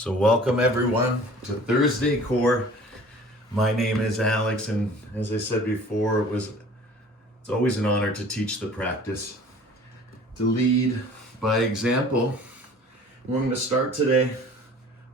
So welcome everyone to Thursday Core. My name is Alex, and as I said before, it's always an honor to teach the practice, to lead by example. We're going to start today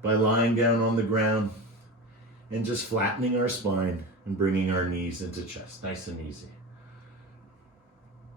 by lying down on the ground and just flattening our spine and bringing our knees into chest, nice and easy.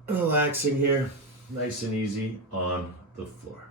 Relaxing here, nice and easy on the floor.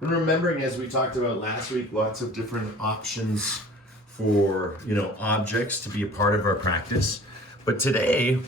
And remembering, as we talked about last week, lots of different options for, objects to be a part of our practice. But today,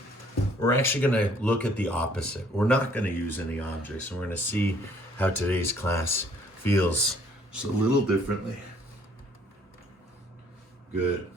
we're actually going to look at the opposite. We're not going to use any objects, and we're going to see how today's class feels just a little differently. Good.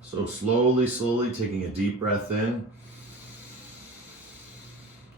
So slowly taking a deep breath in,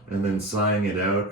and then sighing it out.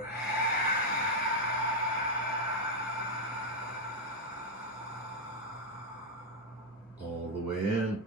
All the way in.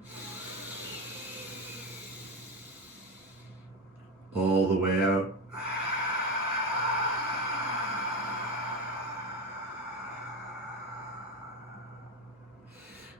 All the way out.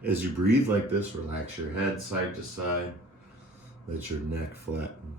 As you breathe like this, relax your head side to side. Let your neck flatten.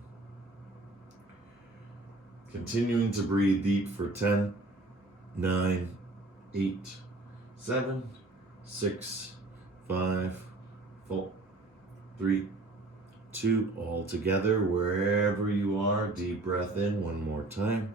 Continuing to breathe deep for 10, 9, 8, 7, 6, 5, 4, 3, 2, all together, wherever you are. Deep breath in one more time.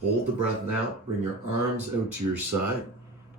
Hold the breath now. Bring your arms out to your side.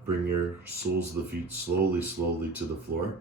Bring your soles of the feet slowly to the floor.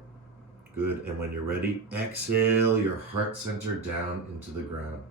Good. And when you're ready, exhale your heart center down into the ground.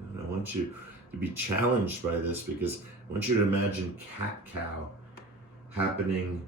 And I want you to be challenged by this, because I want you to imagine cat-cow happening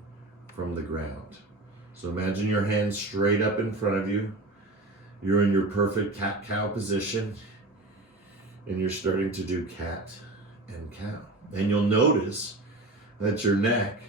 from the ground. So imagine your hands straight up in front of you. You're in your perfect cat-cow position, and you're starting to do cat and cow. And you'll notice that your neck,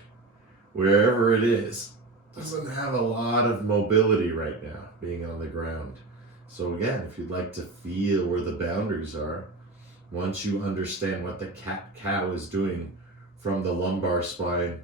wherever it is, doesn't have a lot of mobility right now, being on the ground. So again, if you'd like to feel where the boundaries are, once you understand what the cat-cow is doing from the lumbar spine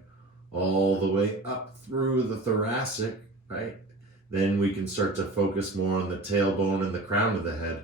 all the way up through the thoracic, right? Then we can start to focus more on the tailbone and the crown of the head,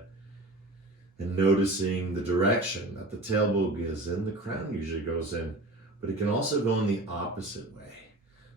and noticing the direction that the tailbone goes in, the crown usually goes in, but it can also go in the opposite way.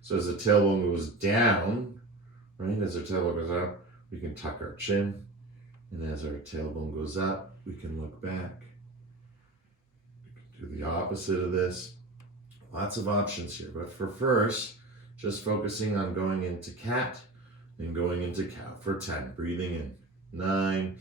So as the tailbone goes down, right, as our tailbone goes down, we can tuck our chin, and as our tailbone goes up, we can look back. We can do the opposite of this. Lots of options here, but for first, just focusing on going into cat and going into cow for 10. Breathing in. 9,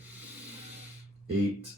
8,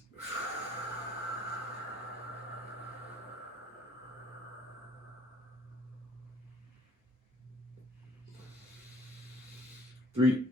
3,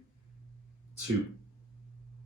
2,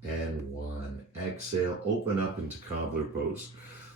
and 1. Exhale, open up into cobbler pose.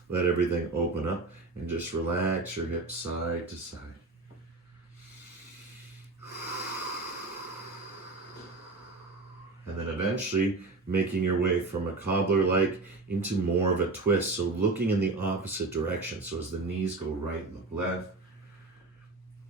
Let everything open up and just relax your hips side to side. And then eventually making your way from a cobbler-like into more of a twist. So looking in the opposite direction. So as the knees go right, look left.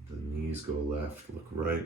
The knees go left, look right.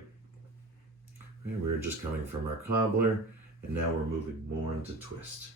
Okay, we're just coming from our cobbler, and now we're moving more into twist.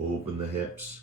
Open the hips,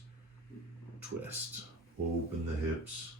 twist. Open the hips,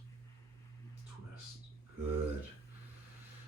twist. Good.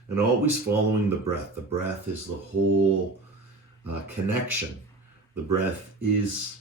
And always following the breath. The breath is the whole connection. The breath is,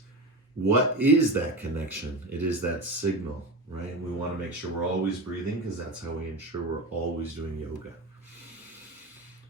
what is that connection? It is that signal, right? And we want to make sure we're always breathing, because that's how we ensure we're always doing yoga.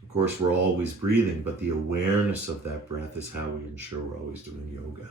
Of course, we're always breathing, but the awareness of that breath is how we ensure we're always doing yoga.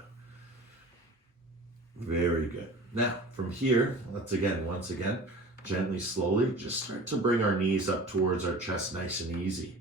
Very good. Now, from here, once again, gently, slowly, just start to bring our knees up towards our chest, nice and easy.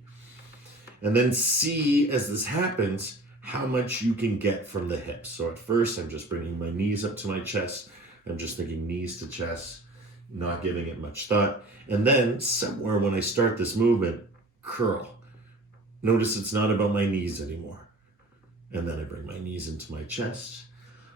And then see, as this happens, how much you can get from the hips. So at first, I'm just bringing my knees up to my chest. I'm just thinking knees to chest, not giving it much thought. And then somewhere when I start this movement, curl. Notice it's not about my knees anymore. And then I bring my knees into my chest.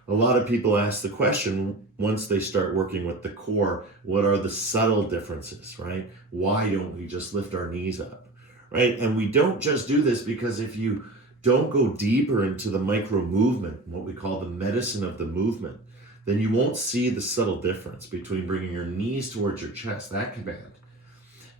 A lot of people ask the question, once they start working with the core, what are the subtle differences, right? Why don't we just lift our knees up, right? And we don't just do this because if you don't go deeper into the micro movement, what we call the medicine of the movement, then you won't see the subtle difference between bringing your knees towards your chest, that command,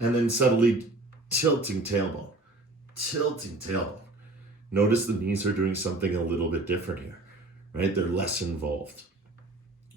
and then subtly tilting tailbone. Notice the knees are doing something a little bit different here, right? They're less involved.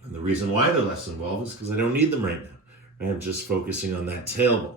And the reason why they're less involved is because I don't need them right now. Right? I'm just focusing on that tailbone.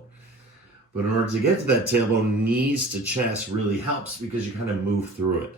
But in order to get to that tailbone, knees to chest really helps because you kind of move through it.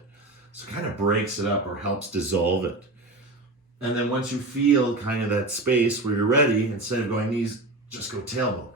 So it kind of breaks it up or helps dissolve it. And then once you feel kind of that space where you're ready, instead of going knees, just go tailbone.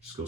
Just go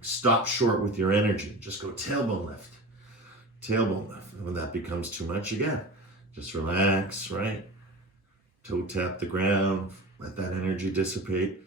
stop short with your energy. Just go tailbone lift. Tailbone lift. And when that becomes too much, again, just relax, right? Toe tap the ground. Let that energy dissipate.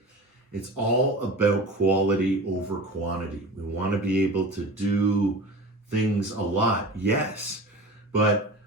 It's all about quality over quantity. We want to be able to do things a lot, yes, but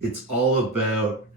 it's all about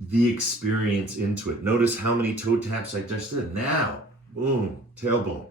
the experience into it. Notice how many toe taps I just did. Now, boom, tailbone.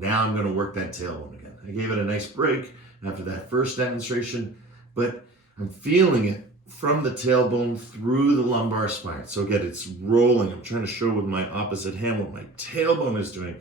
Now I'm going to work that tailbone again. I gave it a nice break after that first demonstration, but I'm feeling it from the tailbone through the lumbar spine. So again, it's rolling. I'm trying to show with my opposite hand what my tailbone is doing.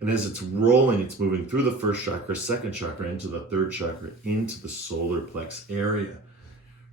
And as it's rolling, it's moving through the first chakra, second chakra, into the third chakra, into the solar plex area,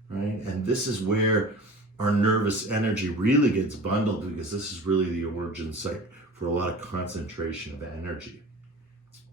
right? And this is where our nervous energy really gets bundled because this is really the origin site for a lot of concentration of energy,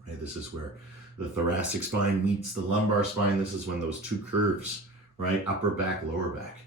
right? This is where the thoracic spine meets the lumbar spine. This is when those two curves, right? Upper back, lower back.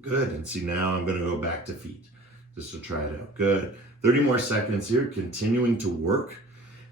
Good. And see, now I'm going to go back to feet just to try it out. Good. 30 more seconds here, continuing to work.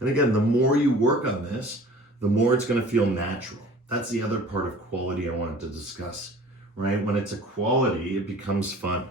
And again, the more you work on this, the more it's going to feel natural. That's the other part of quality I wanted to discuss, right? When it's a quality, it becomes fun,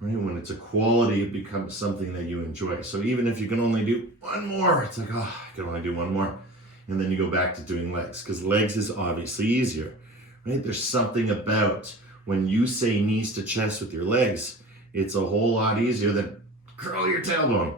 right? When it's a quality, it becomes something that you enjoy. So even if you can only do one more, it's like, oh, I can only do one more. And then you go back to doing legs because legs is obviously easier. Right? There's something about when you say knees to chest with your legs, it's a whole lot easier than curl your tailbone,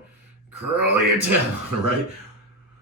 right?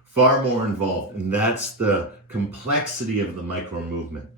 Far more involved. And that's the complexity of the micro movement.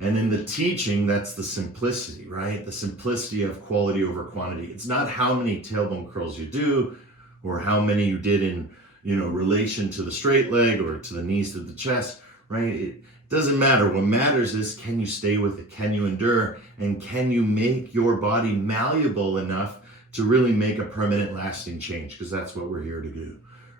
And in the teaching, that's the simplicity, right? The simplicity of quality over quantity. It's not how many tailbone curls you do or how many you did in, relation to the straight leg or to the knees to the chest, right? It doesn't matter. What matters is, can you stay with it? Can you endure? And can you make your body malleable enough to really make a permanent lasting change? Because that's what we're here to do,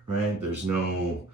right? There's no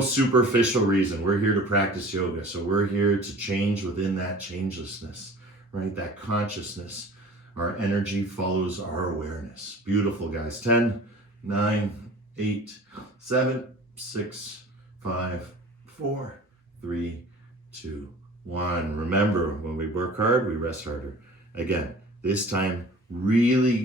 superficial reason. We're here to practice yoga. So we're here to change within that changelessness, right? That consciousness. Our energy follows our awareness. Beautiful, guys. 10, 9, 8, 7, 6, 5, 4, 3, 2, 1. Remember, when we work hard, we rest harder. Again, this time, really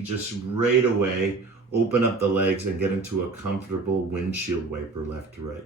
just right away, open up the legs and get into a comfortable windshield wiper left to right.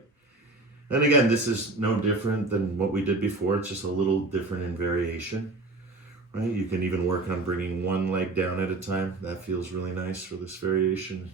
And again, this is no different than what we did before. It's just a little different in variation, right? You can even work on bringing one leg down at a time. That feels really nice for this variation,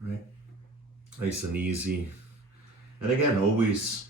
right? Nice and easy. And again, always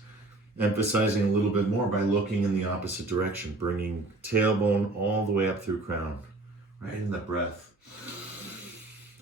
emphasizing a little bit more by looking in the opposite direction, bringing tailbone all the way up through crown, right in the breath.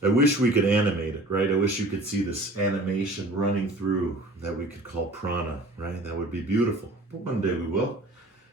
I wish we could animate it, right? I wish you could see this animation running through that we could call prana, right? That would be beautiful. But one day we will.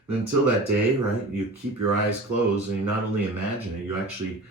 And until that day, right, you keep your eyes closed and you not only imagine it, you actually,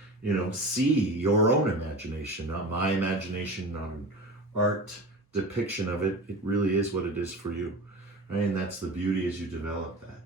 see your own imagination, not my imagination, not an art depiction of it. It really is what it is for you. Right? And that's the beauty as you develop that.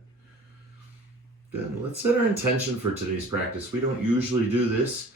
Good. Let's set our intention for today's practice. We don't usually do this,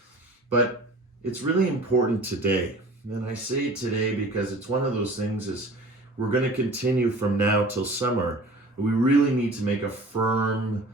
but it's really important today. And I say today because it's one of those things is we're going to continue from now till summer. We really need to make a firm,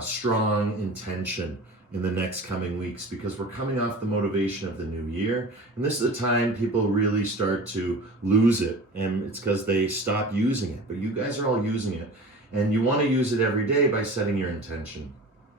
strong intention in the next coming weeks because we're coming off the motivation of the new year. And this is the time people really start to lose it. And it's because they stop using it. But you guys are all using it. And you want to use it every day by setting your intention.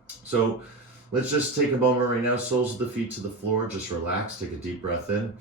So let's just take a moment right now, soles of the feet to the floor, just relax, take a deep breath in.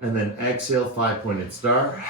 And then exhale, 5-pointed star.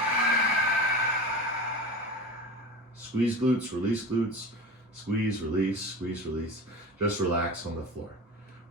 Squeeze glutes, release glutes, squeeze, release. Just relax on the floor.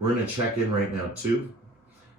We're gonna check in right now too.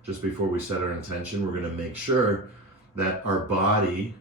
Just before we set our intention, we're gonna make sure that our body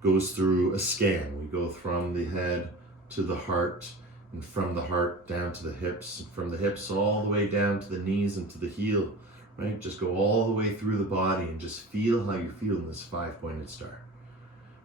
goes through a scan. We go from the head to the heart, and from the heart down to the hips, and from the hips all the way down to the knees and to the heel, right? Just go all the way through the body and just feel how you feel in this 5-pointed star.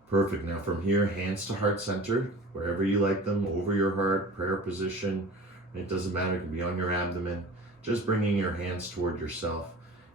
Perfect. Now from here, hands to heart center, wherever you like them, over your heart, prayer position. It doesn't matter, it can be on your abdomen. Just bringing your hands toward yourself,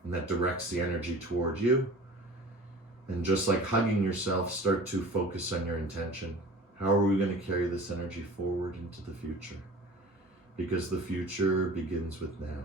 and that directs the energy toward you. And just like hugging yourself, start to focus on your intention. How are we going to carry this energy forward into the future? Because the future begins with now,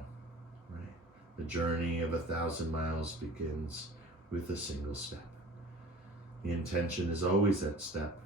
right? The journey of 1,000 miles begins with a single step. The intention is always that step.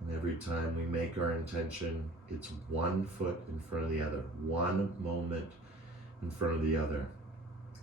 And every time we make our intention, it's one foot in front of the other, one moment in front of the other,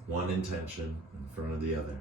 one intention in front of the other,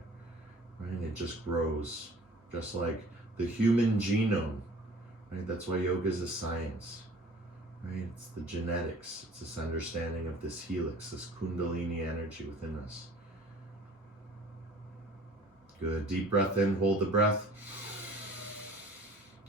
right? And it just grows, just like the human genome, right? That's why yoga is a science, right? It's the genetics, it's this understanding of this helix, this kundalini energy within us. Good, deep breath in, hold the breath.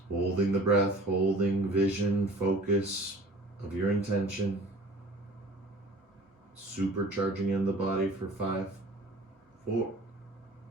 Holding the breath, holding vision, focus of your intention. Supercharging in the body for 5, 4,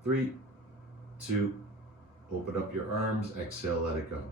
3, 2. Open up your arms, exhale, let it go.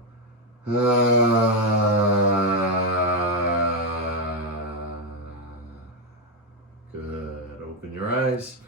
Good, open your eyes.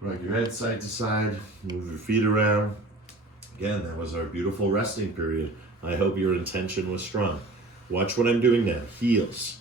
Rock your head side to side, move your feet around. Again, that was our beautiful resting period. I hope your intention was strong. Watch what I'm doing now. Heels.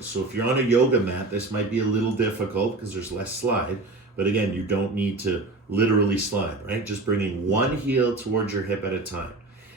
So if you're on a yoga mat, this might be a little difficult because there's less slide. But again, you don't need to literally slide, right? Just bringing one heel towards your hip at a time.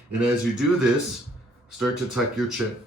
And as you do this, start to tuck your chin.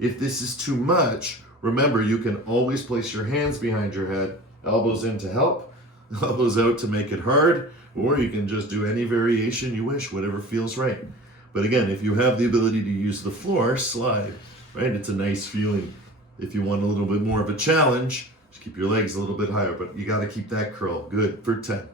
If this is too much, remember you can always place your hands behind your head, elbows in to help, elbows out to make it hard, or you can just do any variation you wish, whatever feels right. But again, if you have the ability to use the floor, slide, right? It's a nice feeling. If you want a little bit more of a challenge, just keep your legs a little bit higher, but you got to keep that curl. Good for 10,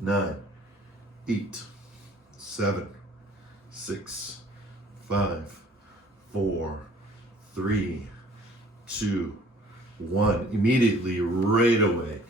9, 8, 7, 6, 5, 4, 3, 2, 1. Immediately, right away,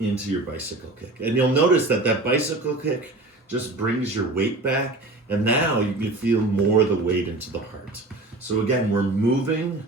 into your bicycle kick. And you'll notice that that bicycle kick just brings your weight back, and now you can feel more of the weight into the heart. So again, we're moving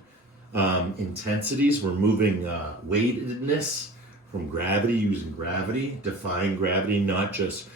intensities, we're moving weightedness from gravity, using gravity, defying gravity, not just,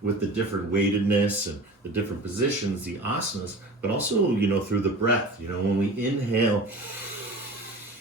with the different weightedness and the different positions, the asanas, but also, through the breath. When we inhale,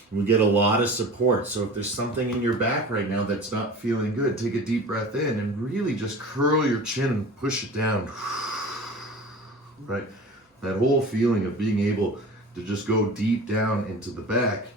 we get a lot of support. So if there's something in your back right now that's not feeling good, take a deep breath in and really just curl your chin and push it down. Right? That whole feeling of being able to just go deep down into the back.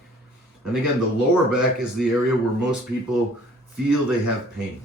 And again, the lower back is the area where most people feel they have pain.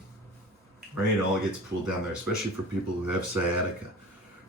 Right? It all gets pulled down there, especially for people who have sciatica.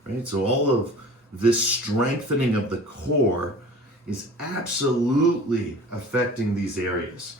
Right? So all of this strengthening of the core is absolutely affecting these areas.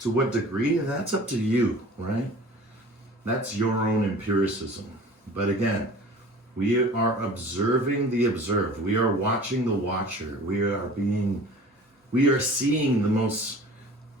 To what degree? That's up to you, right? That's your own empiricism. But again, we are observing the observed. We are watching the watcher. We are seeing the most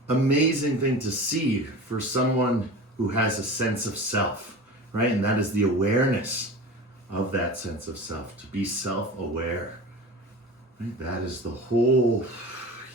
amazing thing to see for someone who has a sense of self, right? And that is the awareness of that sense of self, to be self-aware. Right? That is the whole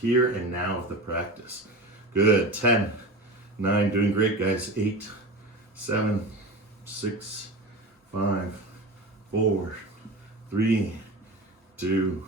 here and now of the practice. Good. 10, 9, doing great, guys. 8, 7, 6, 5, 4, 3, 2,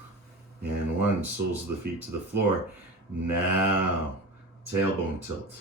and 1. Soles of the feet to the floor. Now, tailbone tilt.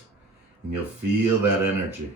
And you'll feel that energy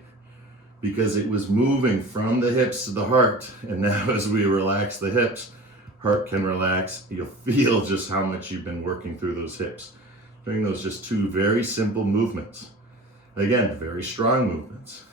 because it was moving from the hips to the heart. And now as we relax the hips, heart can relax. You'll feel just how much you've been working through those hips. Doing those just two very simple movements. Again, very strong movements.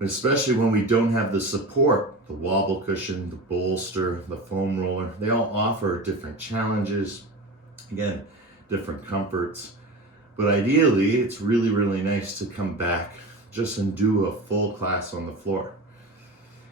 Especially when we don't have the support, the wobble cushion, the bolster, the foam roller, they all offer different challenges, again, different comforts. But ideally, it's really, really nice to come back just and do a full class on the floor.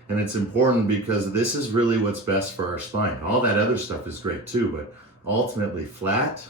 And it's important because this is really what's best for our spine. All that other stuff is great too, but ultimately flat,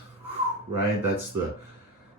right?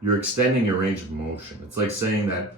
You're extending your range of motion. It's like saying that,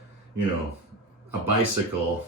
a bicycle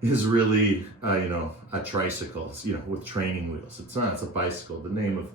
is really, a tricycle, with training wheels. It's not, it's a bicycle. The name of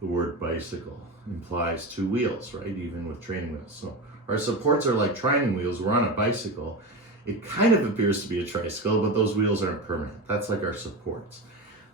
the word bicycle implies two wheels, right? Even with training wheels. So our supports are like training wheels. We're on a bicycle. It kind of appears to be a tricycle, but those wheels aren't permanent. That's like our supports.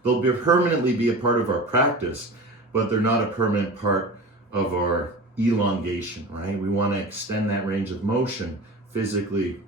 They'll permanently be a part of our practice, but they're not a permanent part of our elongation, right? We want to extend that range of motion physically,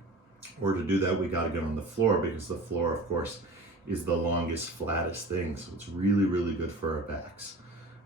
or to do that, we got to get on the floor, because the floor, of course, is the longest, flattest thing. So it's really, really good for our backs.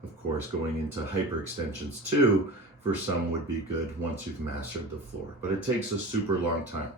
Of course, going into hyperextensions too, for some would be good once you've mastered the floor, but it takes a super long time.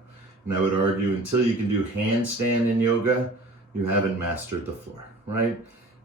And I would argue until you can do handstand in yoga, you haven't mastered the floor, right?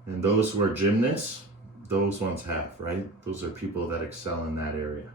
And those who are gymnasts, those ones have, right? Those are people that excel in that area.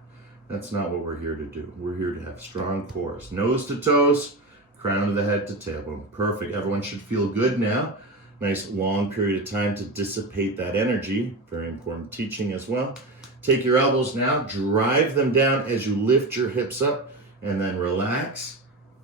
That's not what we're here to do. We're here to have strong cores, nose to toes, crown of the head to tailbone. Perfect. Everyone should feel good now. Nice long period of time to dissipate that energy. Very important teaching as well. Take your elbows now, drive them down as you lift your hips up, and then relax.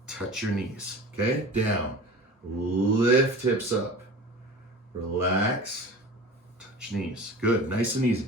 Touch your knees, okay? Down, lift hips up, relax, touch knees. Good, nice and easy.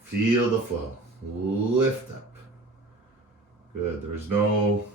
Feel the flow, lift up. Good, there's no,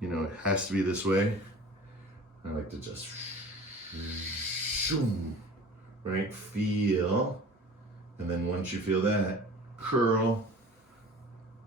it has to be this way. I like to just, right? Feel, and then once you feel that, curl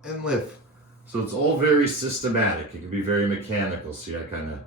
and lift. So it's all very systematic. It can be very mechanical. See, I kind of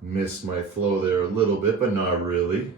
missed my flow there a little bit, but not really,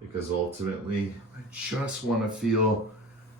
because ultimately I just want to feel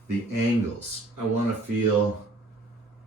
the angles. I want to feel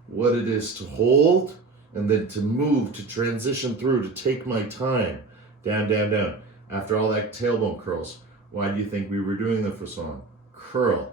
what it is to hold and then to move, to transition through, to take my time. Down, down, down. After all that tailbone curls, why do you think we were doing the flexion? Curl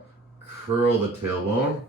the tailbone,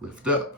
lift up,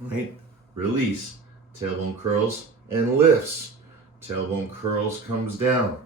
right? Release, tailbone curls and lifts. Tailbone curls, comes down,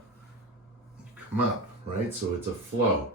come up, right? So it's a flow.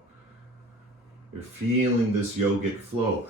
You're feeling this yogic flow,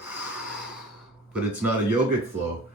but it's not a yogic flow.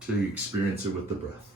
Till you experience it with the breath.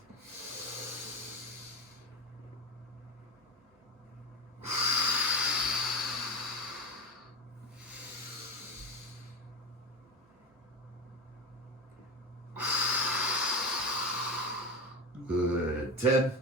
Good. 10.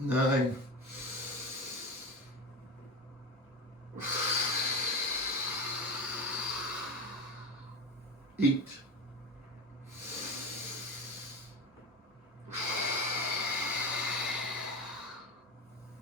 9. 8.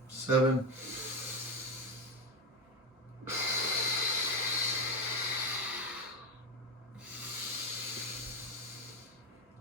7.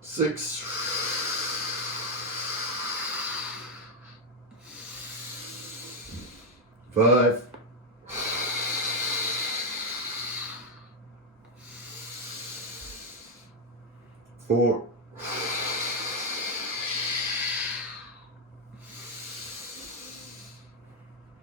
6. 5. 4.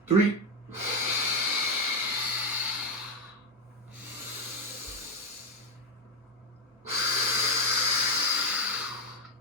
3.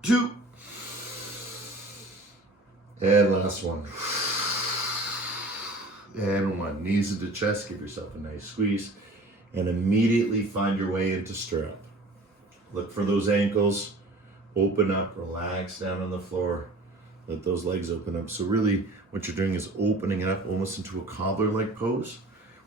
2. And last one. And 1. Knees into chest. Give yourself a nice squeeze. And immediately find your way into stirrup. Look for those ankles. Open up. Relax down on the floor. Let those legs open up. So really what you're doing is opening it up almost into a cobbler-like pose.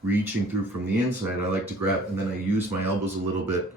Reaching through from the inside. I like to grab, and then I use my elbows a little bit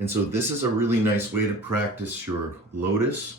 And so this is a really nice way to practice your lotus.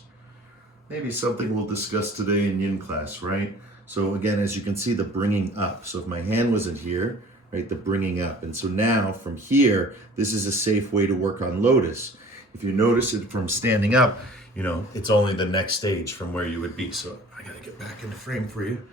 Maybe something we'll discuss today in yin class, right? So again, as you can see, the bringing up. So if my hand wasn't here, right, the bringing up. And so now from here, this is a safe way to work on lotus. If you notice it from standing up, you know, it's only the next stage from where you would be. So I gotta get back in the frame for you.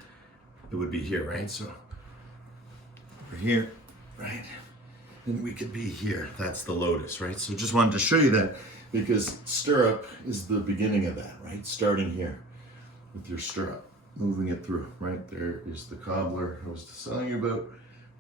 It would be here, right? So over here, right? And we could be here. That's the lotus, right? So just wanted to show you that because stirrup is the beginning of that, right? Starting here with your stirrup, moving it through, right? There is the cobbler I was telling you about.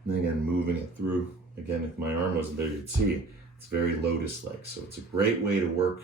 And then again, moving it through. Again, if my arm wasn't there, you'd see it's very lotus-like. So it's a great way to work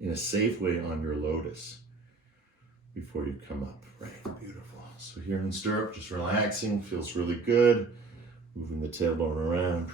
in a safe way on your lotus before you come up, right? Beautiful. So here in stirrup, just relaxing, feels really good. Moving the tailbone around.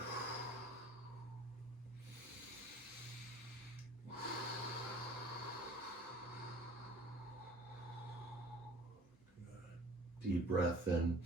Deep breath in.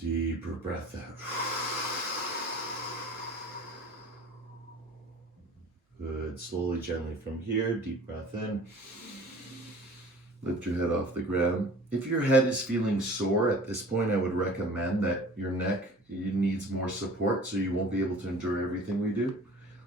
Deeper breath out. Good. Slowly, gently from here. Deep breath in. Lift your head off the ground. If your head is feeling sore at this point, I would recommend that your neck needs more support so you won't be able to enjoy everything we do.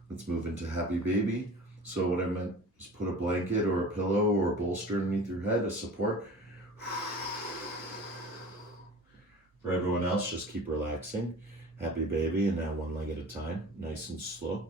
Let's move into happy baby. So what I meant was put a blanket or a pillow or a bolster underneath your head as support. For everyone else, just keep relaxing. Happy baby, and now one leg at a time, nice and slow.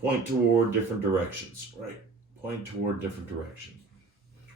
Point toward different directions, right? Point toward different directions.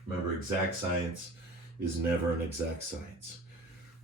Remember, exact science is never an exact science,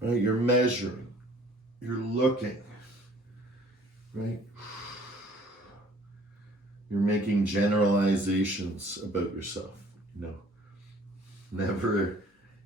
right? You're measuring, you're looking, right? You're making generalizations about yourself, you know, never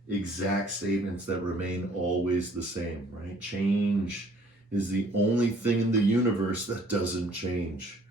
exact statements that remain always the same, right? Change is the only thing in the universe that doesn't change.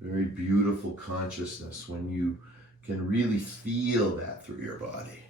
Very beautiful consciousness when you can really feel that through your body.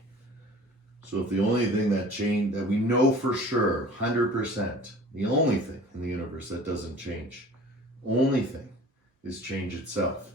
So if the only thing that changed, that we know for sure, 100%, the only thing in the universe that doesn't change, only thing is change itself.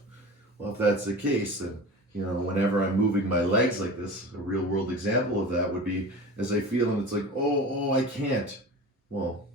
Well, if that's the case, then, you know, whenever I'm moving my legs like this, a real world example of that would be as I feel and it's like, oh, I can't. Well,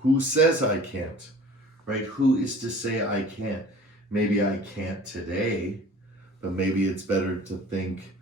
who says I can't, right? Who is to say I can't? Maybe I can't today, but maybe it's better to think,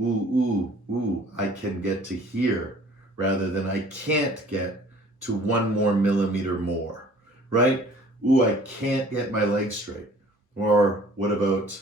ooh, I can get to here rather than I can't get to 1 more millimeter more, right? Ooh, I can't get my leg straight. Or what about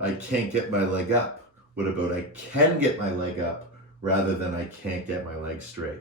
I can't get my leg up? What about I can get my leg up rather than I can't get my leg straight?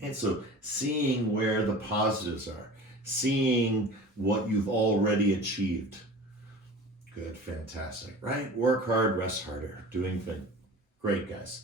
And so seeing where the positives are, seeing what you've already achieved. Good, fantastic, right? Work hard, rest harder, doing things. Great, guys.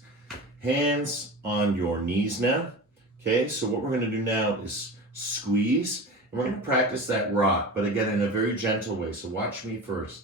Hands on your knees now. Okay, so what we're going to do now is squeeze, and we're going to practice that rock, but again, in a very gentle way. So watch me first.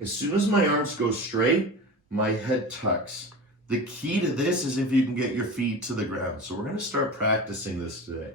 As soon as my arms go straight, my head tucks. The key to this is if you can get your feet to the ground. So we're going to start practicing this today.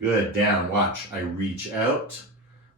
Good, down, watch. I reach out,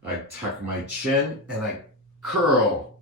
I tuck my chin, and I curl.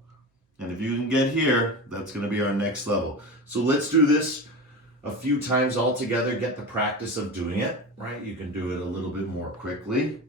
And if you can get here, that's going to be our next level. So let's do this a few times all together. Get the practice of doing it, right? You can do it a little bit more quickly.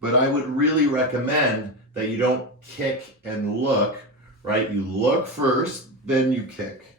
But I would really recommend that you don't kick and look, right? You look first, then you kick.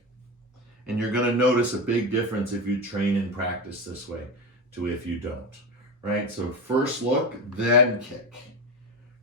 And you're going to notice a big difference if you train and practice this way to if you don't, right? So first look, then kick,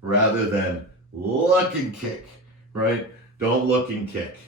rather than look and kick, right? Don't look and kick,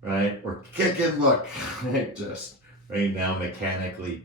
right? Or kick and look, right? Just right now mechanically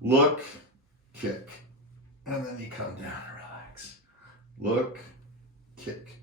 look, kick, and then you come down and relax. Look, kick,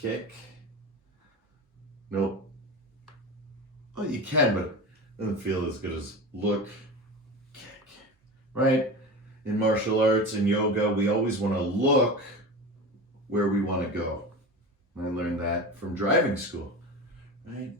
kick. Nope. Oh, you can, but it doesn't feel as good as look, kick, right? In martial arts and yoga, we always want to look where we want to go. I learned that from driving school, right?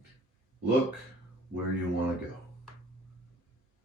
Look where you want to go.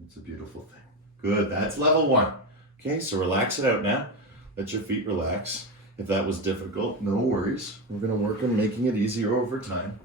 It's a beautiful thing. Good, that's level 1. Okay, so relax it out now. let your feet relax. If that was difficult, no worries. We're gonna work on making it easier over time.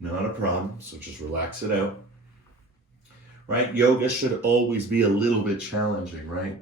Not a problem, so just relax it out. Right, yoga should always be a little bit challenging, right?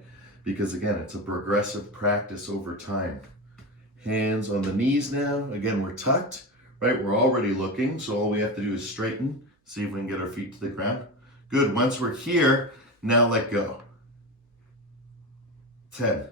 Because again, it's a progressive practice over time. Hands on the knees now. Again, we're tucked, right? We're already looking, so all we have to do is straighten, see if we can get our feet to the ground. Good, once we're here, now let go. 10,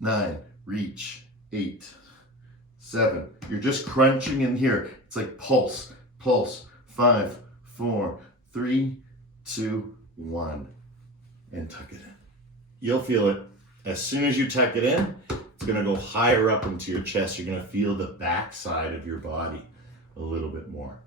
9, reach, 8, 7. You're just crunching in here. It's like pulse, pulse. 5, 4, 3, 2, 1. And tuck it in. You'll feel it. As soon as you tuck it in, it's gonna go higher up into your chest. You're gonna feel the back side of your body a little bit more.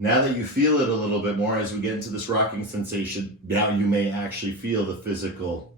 Now that you feel it a little bit more, as we get into this rocking sensation, now you may actually feel the physical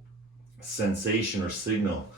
sensation or signal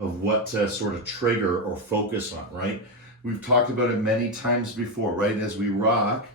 of what to sort of trigger or focus on, right? We've talked about it many times before, right? As we rock,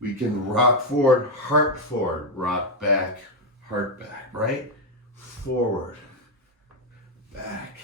we can rock forward, rock back, heart back, right? Forward, back,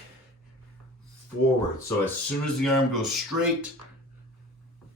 forward. So as soon as the arm goes straight,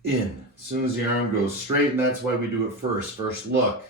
in. As soon as the arm goes straight, and that's why we do it first. First look,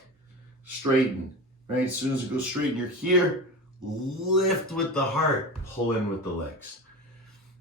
straighten, right? As soon as it goes straight and you're here, lift with the heart, pull in with the legs.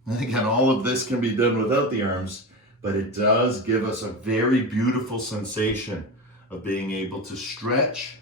And again, all of this can be done without the arms, but it does give us a very beautiful sensation of being able to stretch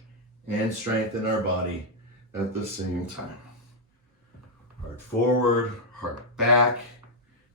and strengthen our body at the same time. Heart forward, heart back,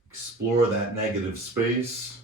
explore that negative space.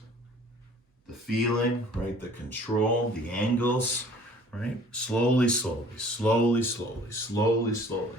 The feeling, right? The control, the angles, right? Slowly, slowly, slowly, slowly, slowly, slowly,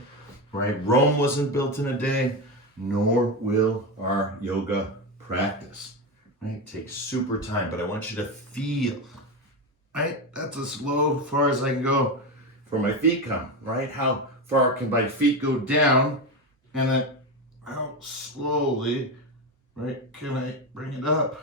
right? Rome wasn't built in a day, nor will our yoga practice, right? It takes super time, but I want you to feel, right? That's as slow far as I can go for my feet come, right? How far can my feet go down, and then how slowly, right, can I bring it up?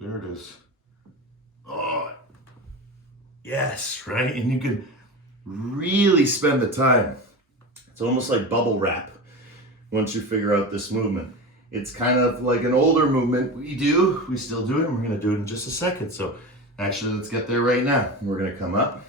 There it is. Oh, yes, right? And you can really spend the time. It's almost like bubble wrap once you figure out this movement. It's kind of like an older movement we still do it, and we're gonna do it in just a second. So actually, let's get there right now. We're gonna come up,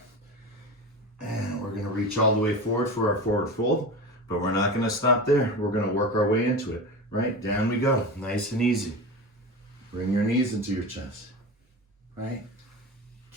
and we're gonna reach all the way forward for our forward fold, but we're not gonna stop there. We're gonna work our way into it, right? Down we go, nice and easy. Bring your knees into your chest, right?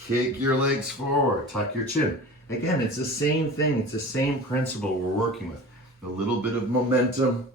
Kick your legs forward, tuck your chin. Again, it's the same thing. It's the same principle we're working with. A little bit of momentum,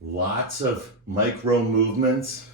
lots of micro movements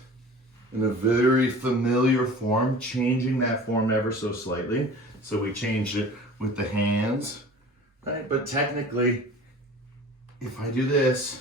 in a very familiar form, changing that form ever so slightly. So we changed it with the hands, right? But technically, if I do this,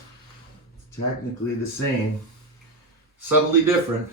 it's technically the same. Subtly different,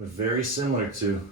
but very similar to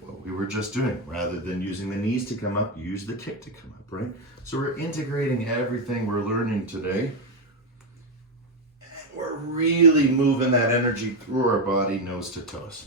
what we were just doing. Rather than using the knees to come up, use the kick to come up, right? So we're integrating everything we're learning today. And we're really moving that energy through our body, nose to toes.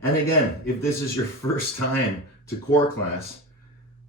And again, if this is your first time to core class,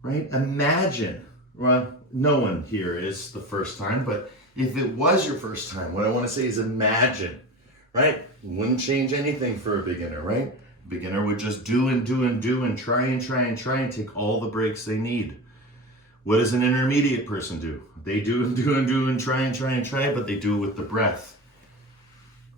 right? Imagine, well, no one here is the first time, but if it was your first time, what I want to say is imagine, right? Wouldn't change anything for a beginner, right? Beginner would just do and do and do and try and try and try and take all the breaks they need. What does an intermediate person do? They do and do and do and try and try and try, but they do it with the breath,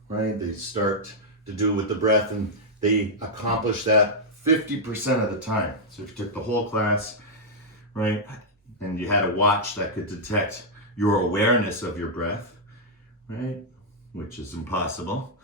right? They start to do it with the breath and they accomplish that 50% of the time. So if you took the whole class, right, and you had a watch that could detect your awareness of your breath, right, which is impossible.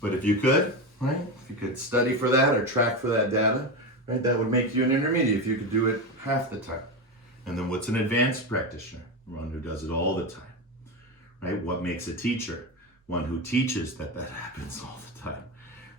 But if you could, right, if you could study for that or track for that data, right, that would make you an intermediate if you could do it half the time. And then what's an advanced practitioner? One who does it all the time, right? What makes a teacher? One who teaches that happens all the time,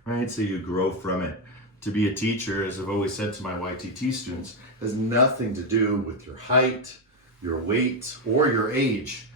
right? So you grow from it. To be a teacher, as I've always said to my YTT students, has nothing to do with your height, your weight, or your age.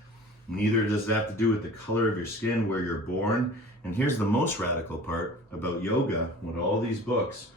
Neither does it have to do with the color of your skin, where you're born. And here's the most radical part about yoga, what all these books,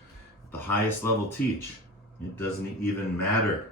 the highest level teach. It doesn't even matter,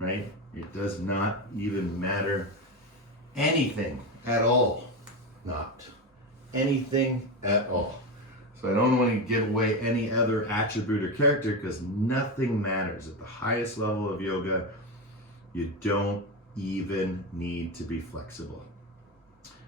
right? It does not even matter anything at all. Not anything at all. So I don't want to give away any other attribute or character because nothing matters. At the highest level of yoga, you don't even need to be flexible.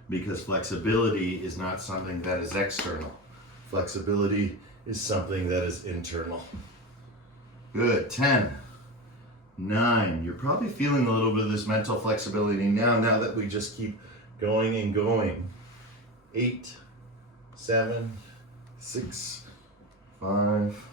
Because flexibility is not something that is external. Flexibility is something that is internal. Good. 10, 9. You're probably feeling a little bit of this mental flexibility now that we just keep going and going. 8, 7, 6, 5,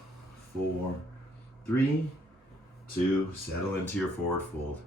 4, 3, 2, settle into your forward fold,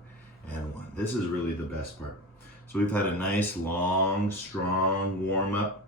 and 1. This is really the best part. So we've had a nice, long, strong warm up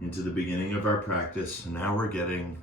into the beginning of our practice, and now we're getting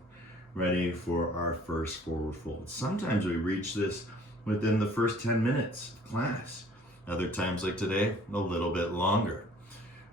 ready for our first forward fold. Sometimes we reach this within the first 10 minutes of class. Other times, like today, a little bit longer.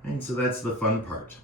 And so that's the fun part.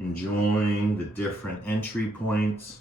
Enjoying the different entry points,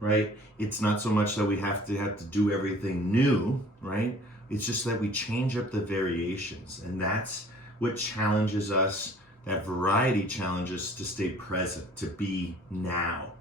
right? It's not so much that we have to do everything new, right? It's just that we change up the variations, and that's what challenges us. That variety challenges to stay present, to be now,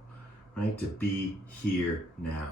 right? To be here now.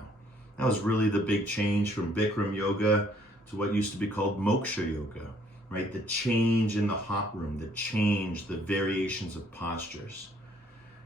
That was really the big change from Bikram yoga to what used to be called moksha yoga, right? The change in the hot room, the change, the variations of postures.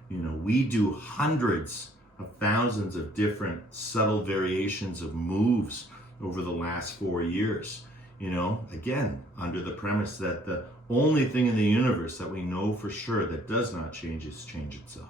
You know, we do hundreds of thousands of different subtle variations of moves over the last 4 years. You know, again, under the premise that the only thing in the universe that we know for sure that does not change is change itself.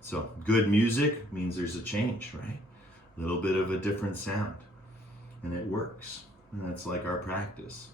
So good music means there's a change, right? A little bit of a different sound, and it works. And that's like our practice.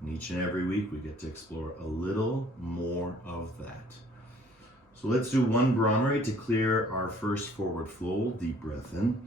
And each and every week we get to explore a little more of that. So let's do one Brahmari to clear our first forward fold. Deep breath in.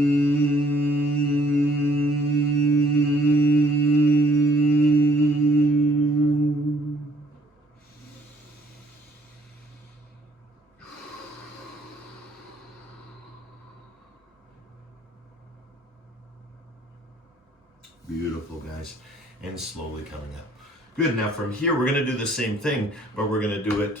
Beautiful, guys. And slowly coming up. Good. Now from here, we're going to do the same thing, but we're going to do it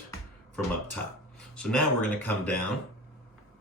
from up top. So now we're going to come down,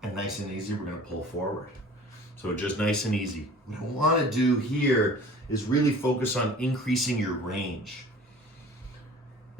and nice and easy, we're going to pull forward. So just nice and easy. What I want to do here is really focus on increasing your range.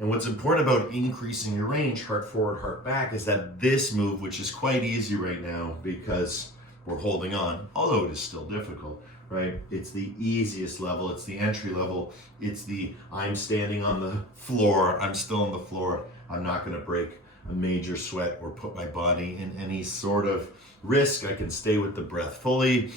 And what's important about increasing your range, heart forward, heart back, is that this move, which is quite easy right now because we're holding on, although it is still difficult, right? It's the easiest level, it's the entry level, it's the I'm standing on the floor, I'm still on the floor, I'm not gonna break a major sweat or put my body in any sort of risk. I can stay with the breath fully,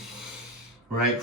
right?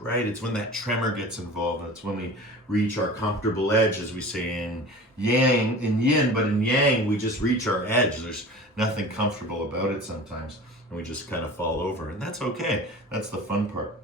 Right, it's when that tremor gets involved, and it's when we reach our comfortable edge, as we say in yang, in yin, but in yang, we just reach our edge. There's nothing comfortable about it sometimes, and we just kind of fall over, and that's okay. That's the fun part.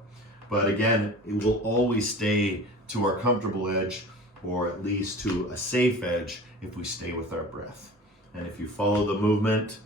But again, it will always stay to our comfortable edge, or at least to a safe edge, if we stay with our breath. And if you follow the movement,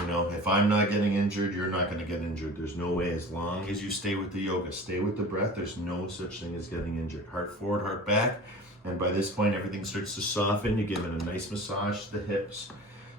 you know, if I'm not getting injured, you're not going to get injured. There's no way. As long as you stay with the yoga, stay with the breath, there's no such thing as getting injured. Heart forward, heart back. And by this point, everything starts to soften. You give it a nice massage to the hips.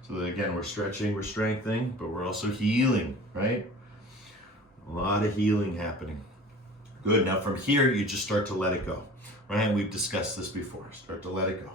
So that again, we're stretching, we're strengthening, but we're also healing, right? A lot of healing happening. Good. Now from here, you just start to let it go, right? And we've discussed this before. Start to let it go.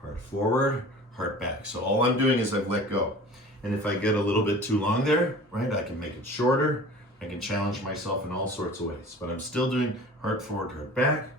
Heart forward, heart back. So all I'm doing is I've let go. And if I get a little bit too long there, right, I can make it shorter. I can challenge myself in all sorts of ways. But I'm still doing heart forward, heart back.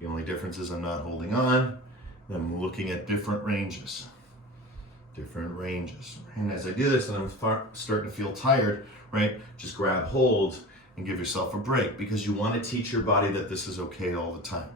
The only difference is I'm not holding on. I'm looking at different ranges. Different ranges. And as I do this and I'm starting to feel tired, right, just grab hold and give yourself a break, because you want to teach your body that this is okay all the time.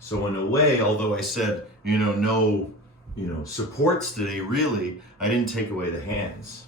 So in a way, although I said, no supports today, really, I didn't take away the hands,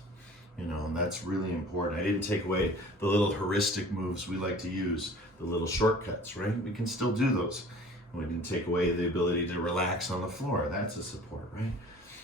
and that's really important. I didn't take away the little heuristic moves we like to use, the little shortcuts, right? We can still do those. We didn't take away the ability to relax on the floor. That's a support, right?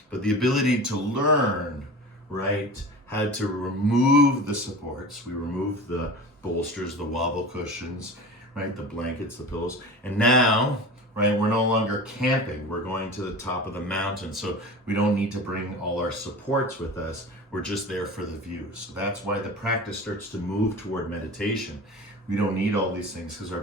But the ability to learn, right, how to remove the supports. We remove the bolsters, the wobble cushions, right, the blankets, the pillows. And now, right, we're no longer camping. We're going to the top of the mountain. So we don't need to bring all our supports with us. We're just there for the view. So that's why the practice starts to move toward meditation. We don't need all these things because our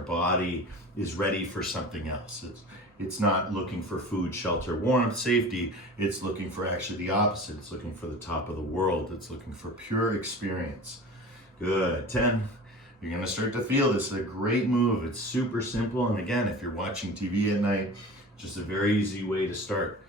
body is ready for something else. It's not looking for food, shelter, warmth, safety. It's looking for actually the opposite. It's looking for the top of the world. It's looking for pure experience. Good. 10. You're going to start to feel this. It's a great move. It's super simple. And again, if you're watching TV at night, just a very easy way to start,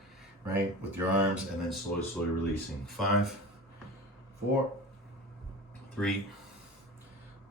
right? With your arms and then slowly releasing. 5, 4, 3,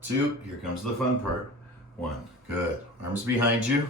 2. Here comes the fun part. 1. Good. Arms behind you.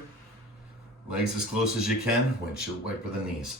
Legs as close as you can. Windshield wiper the knees.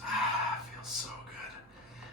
Feels so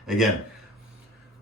good. Again,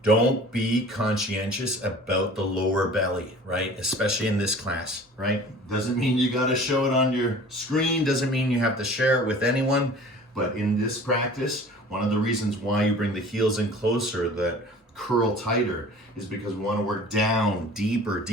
don't be conscientious about the lower belly, right? Especially in this class, right? Doesn't mean you got to show it on your screen. Doesn't mean you have to share it with anyone. But in this practice, one of the reasons why you bring the heels in closer, that curl tighter, is because we want to work down deeper,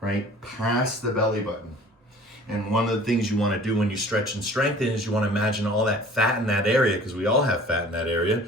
right? Past the belly button. And one of the things you want to do when you stretch and strengthen is you want to imagine all that fat in that area, because we all have fat in that area.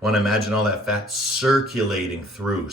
Want to imagine all that fat circulating through.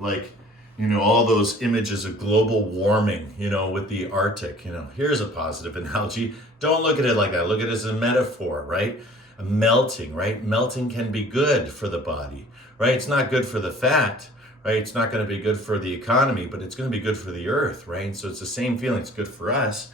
Like, all those images of global warming, with the Arctic. Here's a positive analogy. Don't look at it like that. Look at it as a metaphor, right? A melting, right? Melting can be good for the body, right? It's not good for the fat, right? It's not going to be good for the economy, but it's going to be good for the earth, right? So it's the same feeling. It's good for us,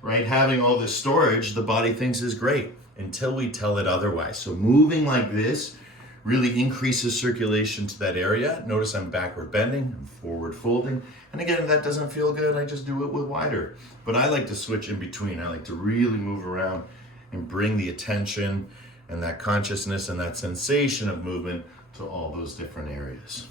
right? Having all this storage, the body thinks is great until we tell it otherwise. So moving like this really increases circulation to that area. Notice I'm backward bending, I'm forward folding. And again, if that doesn't feel good, I just do it with wider. But I like to switch in between. I like to really move around and bring the attention and that consciousness and that sensation of movement to all those different areas.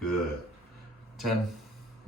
Good. 10,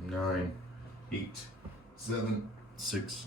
9, 8, 7, 6,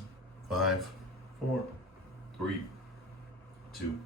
5, 4, 3, 2,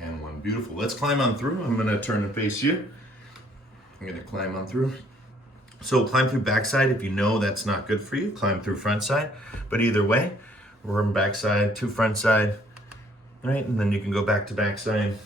and 1. Beautiful. Let's climb on through. I'm going to turn and face you. I'm going to climb on through. So climb through backside. If you know that's not good for you, climb through front side. But either way, we're from backside to front side, right? And then you can go back to backside,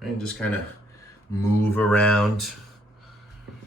right? And just kind of move around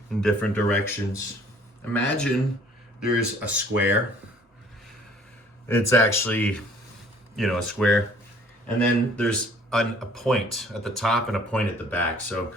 in different directions. Imagine there's a square. It's actually, a square. And then there's a point at the top and a point at the back. So,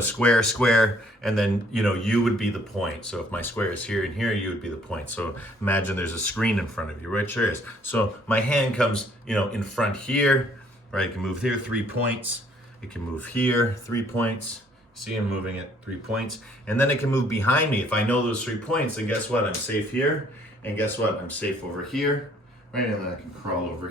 square, and then, you would be the point. So if my square is here and here, you would be the point. So imagine there's a screen in front of you, right? Sure is. So my hand comes, in front here, right? It can move here, 3 points. It can move here, 3 points. See, I'm moving it 3 points. And then it can move behind me. If I know those 3 points, then guess what? I'm safe here. And guess what? I'm safe over here, right? And then I can crawl over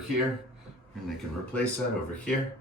here. And I can replace that over here.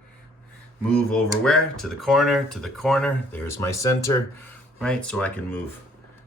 Move over where? To the corner. There's my center, right? So I can move,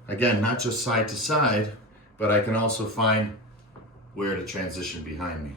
again, not just side to side, but I can also find where to transition behind me,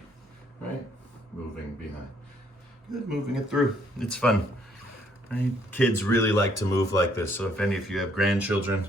right? Moving behind. Good, moving it through. It's fun, right? Kids really like to move like this. So if any of you have grandchildren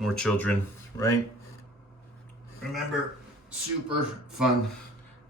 or children, right? Remember, super fun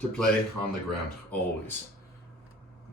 to play on the ground, always.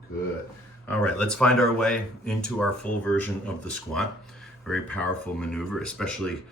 Good. All right, let's find our way into our full version of the squat. Very powerful maneuver, especially,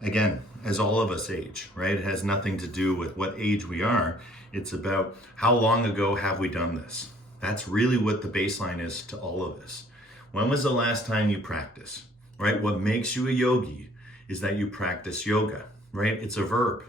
again, as all of us age, right? It has nothing to do with what age we are. It's about how long ago have we done this? That's really what the baseline is to all of this. When was the last time you practiced, right? What makes you a yogi is that you practice yoga, right? It's a verb,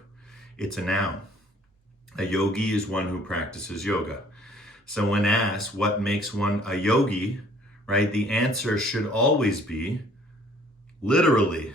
it's a noun. A yogi is one who practices yoga. So when asked what makes one a yogi, right, the answer should always be, literally,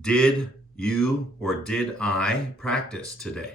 did you or did I practice today?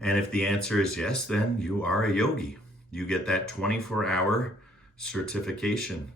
And if the answer is yes, then you are a yogi. You get that 24-hour certification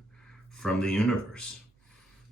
from the universe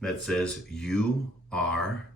that says you are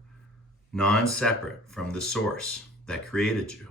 non-separate from the source that created you.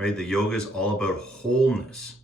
right? The yoga is all about wholeness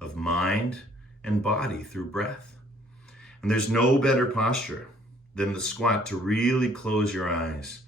of mind and body through breath. And there's no better posture than the squat to really close your eyes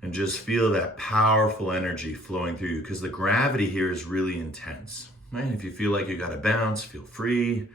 and just feel that powerful energy flowing through you, because the gravity here is really intense, right? If you feel like you got to bounce, feel free,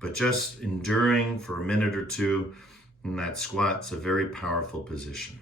but just enduring for a minute or two in that squat's a very powerful position.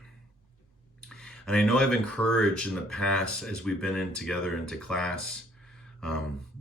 And I know I've encouraged in the past, as we've been in together into class,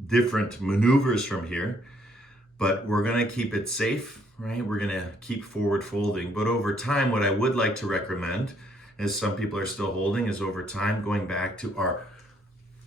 different maneuvers from here, but we're gonna keep it safe, right? We're gonna keep forward folding. But over time, what I would like to recommend, as some people are still holding, is over time going back to our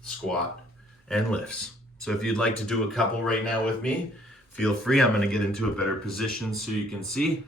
squat and lifts. So if you'd like to do a couple right now with me, feel free. I'm gonna get into a better position so you can see.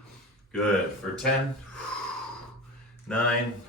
Good, for 10, 9,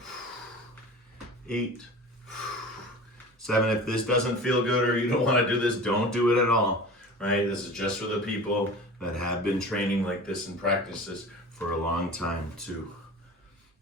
8, 7. If this doesn't feel good or you don't wanna do this, don't do it at all, right? This is just for the people that have been training like this and practices for a long time too.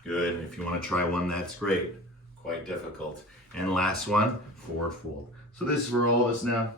Good, and if you wanna try one, that's great. Quite difficult. And last one, forward fold. So this is for all of us now,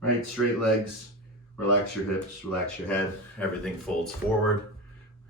right? Straight legs, relax your hips, relax your head, everything folds forward.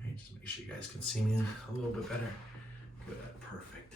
Right, just make sure you guys can see me a little bit better. Good, perfect.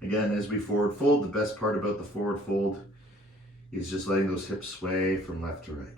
Again, as we forward fold, the best part about the forward fold is just letting those hips sway from left to right.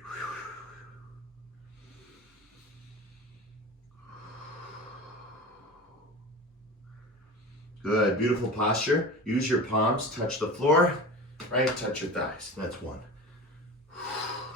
Good, beautiful posture. Use your palms, touch the floor, right? Touch your thighs. That's 1,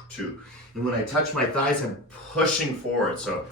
2. And when I touch my thighs, I'm pushing forward. So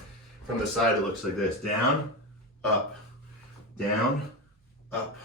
from the side, it looks like this. Down, up, down, up,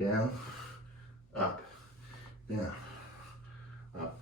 down, up, down, up.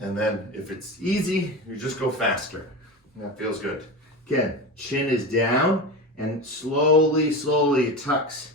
And then if it's easy, you just go faster. And that feels good. Again, chin is down. And slowly, slowly it tucks.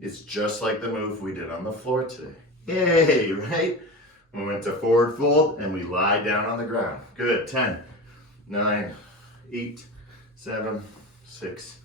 It's just like the move we did on the floor today. Yay, right? We went to forward fold and we lie down on the ground. Good, 10, 9, 8, 7, 6,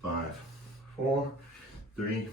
5, 4, 3,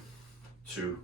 2,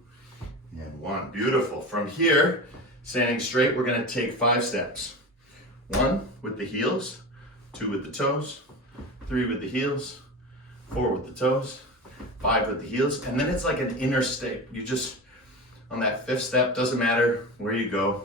and 1. Beautiful. From here, standing straight, we're gonna take 5 steps. 1 with the heels, 2 with the toes, 3 with the heels, 4 with the toes, 5 with the heels, and then it's like an inner state. You just, on that 5th step, doesn't matter where you go.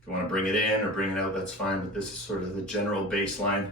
If you want to bring it in or bring it out, that's fine, but this is sort of the general baseline.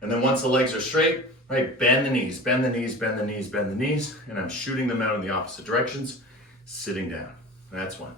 And then once the legs are straight, right, bend the knees, bend the knees, bend the knees, bend the knees, and I'm shooting them out in the opposite directions, sitting down. That's 1.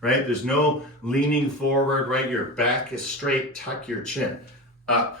Right? There's no leaning forward, right? Your back is straight, tuck your chin. Up,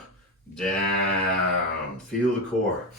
down, feel the core.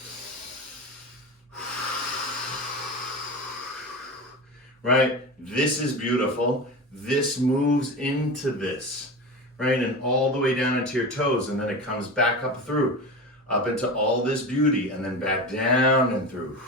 Right? This is beautiful. This moves into this, right? And all the way down into your toes, and then it comes back up through, up into all this beauty, and then back down and through.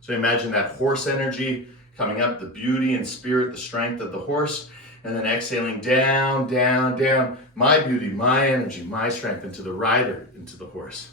So imagine that horse energy coming up, the beauty and spirit, the strength of the horse, and then exhaling down, down, down. My beauty, my energy, my strength into the rider, into the horse.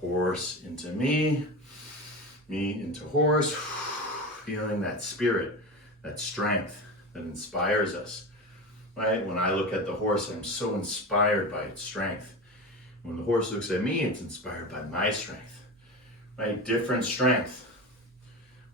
Horse into me, me into horse. Feeling that spirit, that strength that inspires us, right? When I look at the horse, I'm so inspired by its strength. When the horse looks at me, it's inspired by my strength, right? Different strength.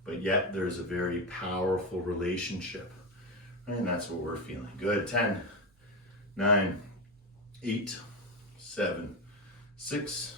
But yet there's a very powerful relationship. And that's what we're feeling. Good, 10, 9, 8, 7, 6,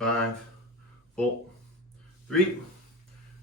5, 4, 3,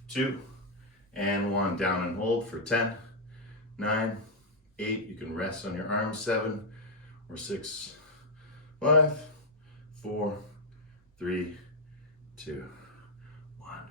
2, and 1. Down and hold for 10, 9, 8. You can rest on your arms, 7 or 6, 5, 4, 3, 2.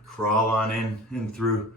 Crawl on in and through,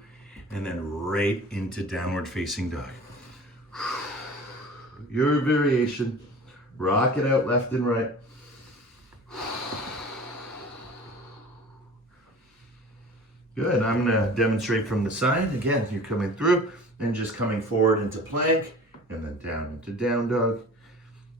and then right into downward facing dog. Your variation. Rock it out left and right. Good, I'm gonna demonstrate from the side. Again, you're coming through and just coming forward into plank, and then down into down dog.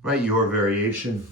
Right, your variation.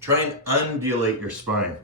Try and undulate your spine.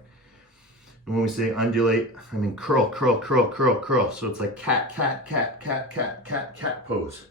And when we say undulate, I mean curl, curl, curl, curl, curl. So it's like cat, cat, cat, cat, cat, cat, cat pose.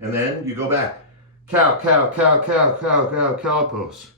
And then you go back. Cow, cow, cow, cow, cow, cow, cow pose.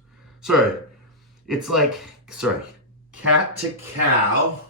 It's like, cat to cow,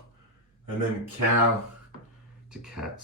and then cow to cat.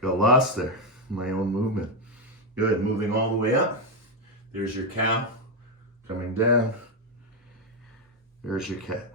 Got lost there in my own movement. Good, moving all the way up. There's your cow, coming down. There's your cat.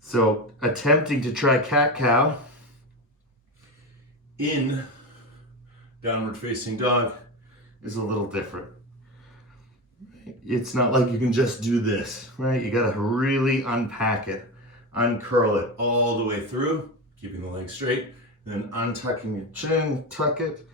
So attempting to try cat-cow in downward facing dog is a little different. It's not like you can just do this, right? You gotta really unpack it, uncurl it all the way through, keeping the legs straight, and then untucking your chin, tuck it,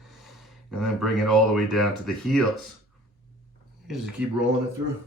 and then bring it all the way down to the heels. You just keep rolling it through.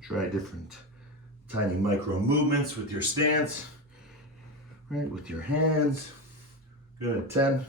Try different tiny micro movements with your stance, right? With your hands. Good. 10,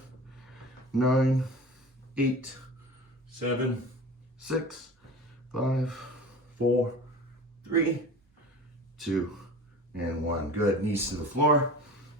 9, 8, 7, 6, 5, 4, 3, 2, and 1. Good. Knees to the floor.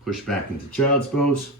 Push back into child's pose.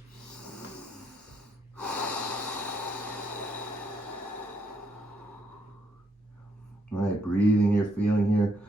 All right, breathing here, feeling here.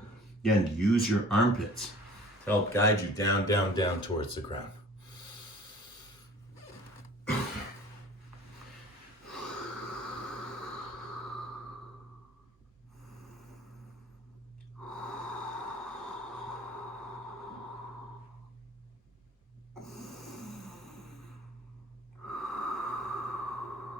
Again, use your armpits to help guide you down, down, down towards the ground.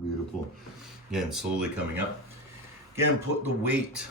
Beautiful. Again, slowly coming up. Again, put the weight,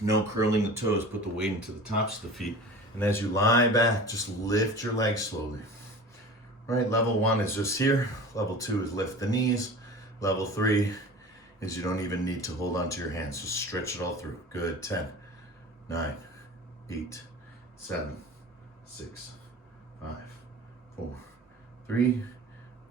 no curling the toes, put the weight into the tops of the feet. And as you lie back, just lift your legs slowly. Right, level 1 is just here. Level 2 is lift the knees. Level 3 is you don't even need to hold onto your hands. Just stretch it all through. Good. 10, 9, 8, 7, 6, 5, 4, 3,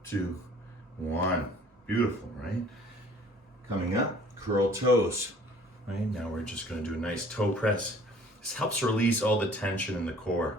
2, 1. Beautiful, right? Coming up, curl toes. Right, now we're just gonna do a nice toe press. This helps release all the tension in the core.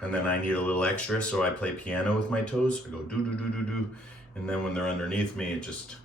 And then I need a little extra, so I play piano with my toes. I go do, do, do, do, do. And then when they're underneath me, it just,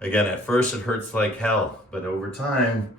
again, at first it hurts like hell, but over time,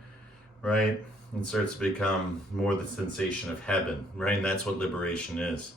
right, it starts to become more the sensation of heaven, right? And that's what liberation is.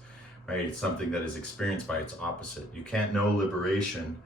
Right? It's something that is experienced by its opposite. You can't know liberation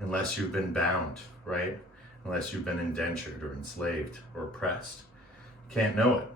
unless you've been bound, right? Unless you've been indentured or enslaved or oppressed. You can't know it.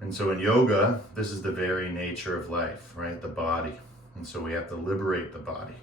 And so in yoga, this is the very nature of life, right? The body. And so we have to liberate the body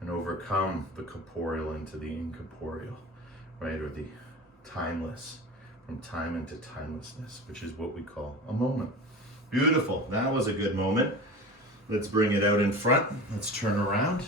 and overcome the corporeal into the incorporeal, right? Or the timeless, from time into timelessness, which is what we call a moment. Beautiful. That was a good moment. Let's bring it out in front. Let's turn around.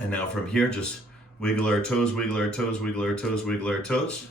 And now from here, just wiggle our toes, wiggle our toes, wiggle our toes, wiggle our toes.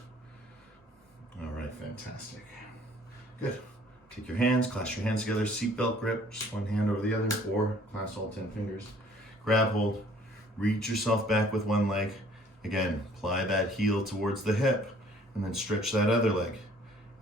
All right, fantastic. Good. Take your hands, clasp your hands together, seatbelt grip, just one hand over the other, or clasp all 10 fingers. Grab hold, reach yourself back with one leg. Again, apply that heel towards the hip, and then stretch that other leg.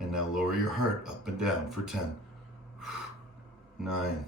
And now lower your heart up and down for 10. 9.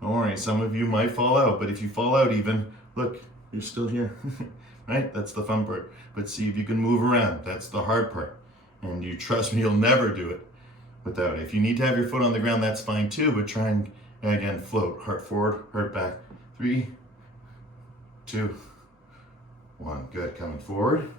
Don't worry, some of you might fall out, but if you fall out even, look, you're still here, right? That's the fun part. But see if you can move around. That's the hard part. And you trust me, you'll never do it without it. If you need to have your foot on the ground, that's fine too, but try and, again, float. Heart forward, heart back. 3, 2, 1. Good, coming forward.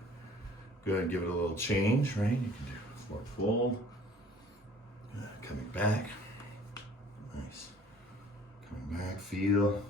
Good, give it a little change, right? You can do forward fold. Good. Coming back. Nice. Coming back, feel.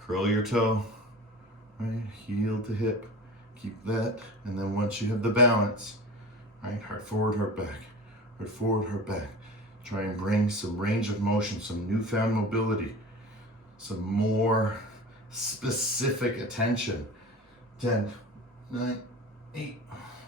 Curl your toe. Right, heel to hip. Keep that. And then once you have the balance, right, heart forward, heart back. Heart forward, heart back. Try and bring some range of motion, some newfound mobility, some more specific attention. 10, 9, 8,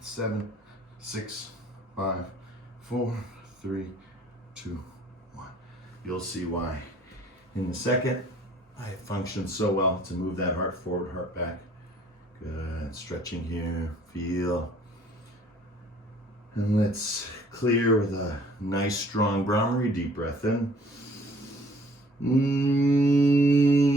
7, 6, 5, 4, 3, 2, 1. You'll see why in a second. I function so well to move that heart forward, heart back. Good. Stretching here. Feel. And let's clear with a nice strong Brahmari. Deep breath in.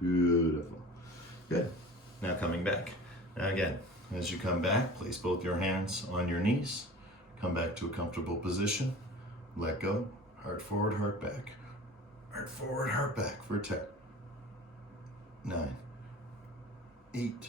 Beautiful. Good. Now coming back. Now again, as you come back, place both your hands on your knees. Come back to a comfortable position. Let go. Heart forward, heart back. Heart forward, heart back for 10, 9, 8,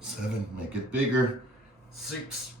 7, make it bigger, 6,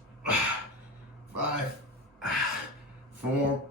5, 4,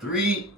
3,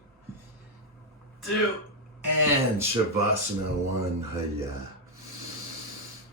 2, and Shavasana 1. Hiya.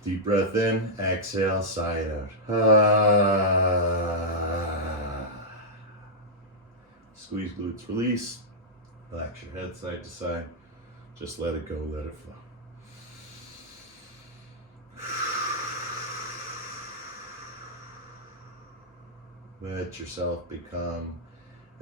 Deep breath in, exhale, sigh it out. Squeeze glutes, release. Relax your head side to side. Just let it go, let it flow. Let yourself become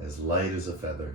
as light as a feather.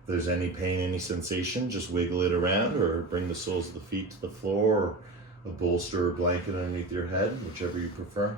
If there's any pain, any sensation, just wiggle it around or bring the soles of the feet to the floor or a bolster or blanket underneath your head, whichever you prefer.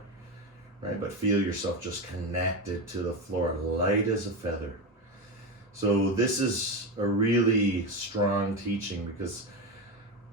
Right? But feel yourself just connected to the floor, light as a feather. So this is a really strong teaching because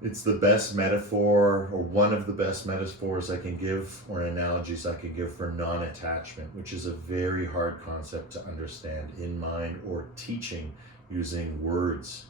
it's the best metaphor, or one of the best metaphors I can give, or analogies I can give for non-attachment, which is a very hard concept to understand in mind or teaching using words.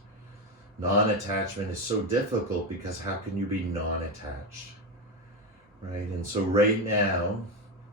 Non-attachment is so difficult because how can you be non-attached? Right? And so right now,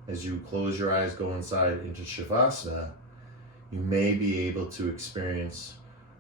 as you close your eyes, go inside into Shavasana, you may be able to experience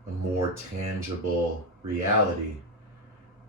a more tangible reality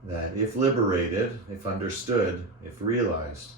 that, if liberated, if understood, if realized,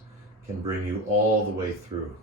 can bring you all the way through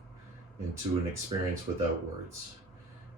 into an experience without words.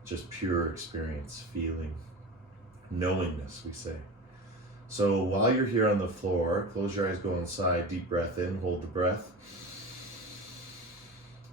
Just pure experience, feeling, knowingness, we say. So while you're here on the floor, close your eyes, go inside, deep breath in, hold the breath.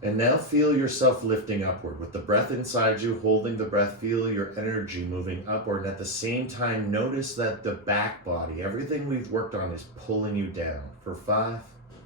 And now feel yourself lifting upward. With the breath inside you, holding the breath, feel your energy moving upward. And at the same time, notice that the back body, everything we've worked on, is pulling you down. For 5,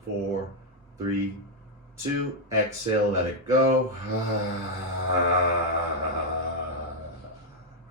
4, 3, 2, exhale, let it go.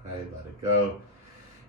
Right, let it go.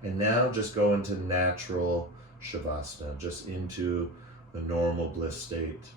And now just go into natural Shavasana, just into the normal bliss state.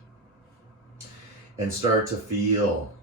And start to feel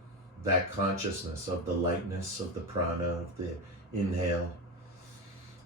that consciousness of the lightness of the prana, of the inhale.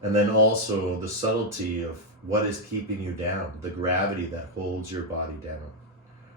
And then also the subtlety of what is keeping you down, the gravity that holds your body down.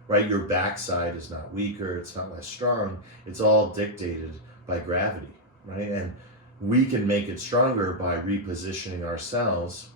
Right? Your backside is not weaker, it's not less strong, it's all dictated by gravity, right? And we can make it stronger by repositioning ourselves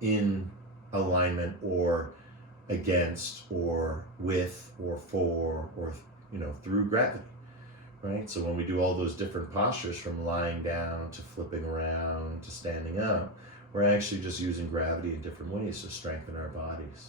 in alignment or against or with or for or through gravity, right? So when we do all those different postures, from lying down to flipping around to standing up, we're actually just using gravity in different ways to strengthen our bodies.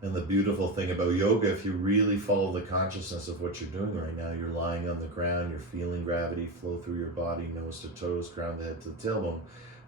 And the beautiful thing about yoga, if you really follow the consciousness of what you're doing right now, you're lying on the ground, you're feeling gravity flow through your body, nose to toes, crown the head to the tailbone.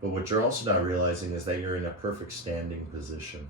But what you're also not realizing is that you're in a perfect standing position.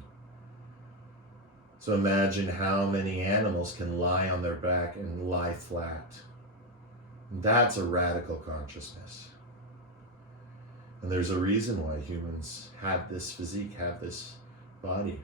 So imagine how many animals can lie on their back and lie flat. That's a radical consciousness. And there's a reason why humans have this physique, have this body.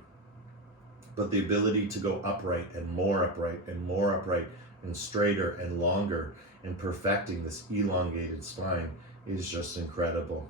But the ability to go upright and more upright and more upright and straighter and longer and perfecting this elongated spine is just incredible.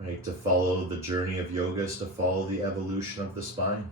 Right? To follow the journey of yoga is to follow the evolution of the spine.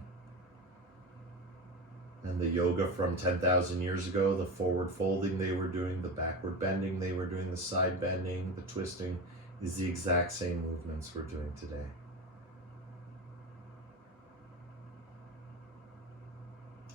And the yoga from 10,000 years ago, the forward folding they were doing, the backward bending they were doing, the side bending, the twisting, is the exact same movements we're doing today.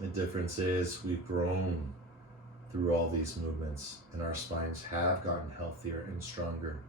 The difference is we've grown through all these movements, and our spines have gotten healthier and stronger.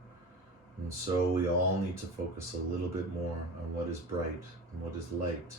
And so we all need to focus a little bit more on what is bright and what is light.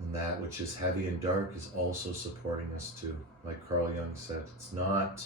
And that which is heavy and dark is also supporting us too. Like Carl Jung said, it's not,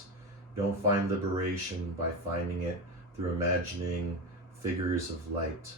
don't find liberation by finding it through imagining figures of light,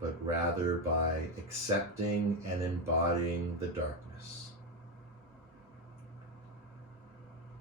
but rather by accepting and embodying the darkness.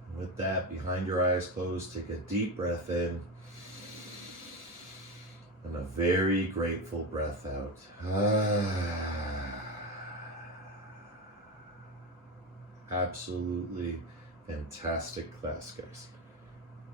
And with that, behind your eyes closed, take a deep breath in and a very grateful breath out. Absolutely fantastic class, guys.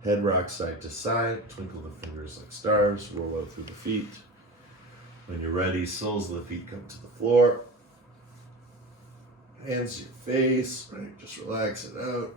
Head rock side to side, twinkle the fingers like stars, roll out through the feet. When you're ready, soles of the feet come to the floor. Hands to your face, right? Just relax it out.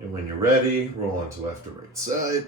And when you're ready, roll onto left or right side.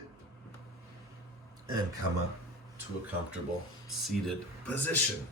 And come up to a comfortable seated position.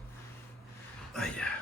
Oh yeah.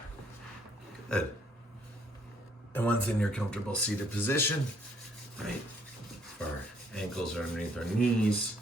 Good. And once in your comfortable seated position, right? Our ankles are underneath our knees.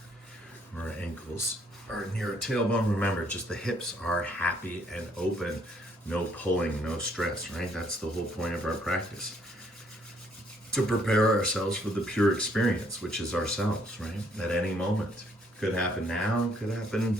Our ankles are near our tailbone. Remember, just the hips are happy and open. No pulling, no stress, right? That's the whole point of our practice. To prepare ourselves for the pure experience, which is ourselves, right? At any moment. Could happen now, could happen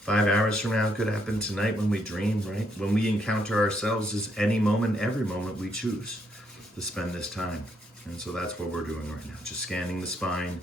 5 hours from now, could happen tonight when we dream, right? When we encounter ourselves is any moment, every moment we choose to spend this time. And so that's what we're doing right now. Just scanning the spine,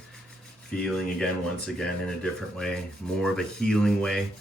feeling again, once again, in a different way, more of a healing way.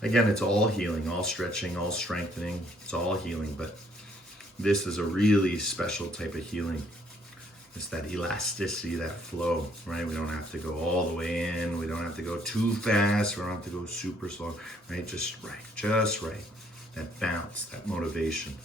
Again, it's all healing, all stretching, all strengthening. It's all healing, but this is a really special type of healing. It's that elasticity, that flow, right? We don't have to go all the way in. We don't have to go too fast. We don't have to go super slow, right? Just right. That bounce, that motivation.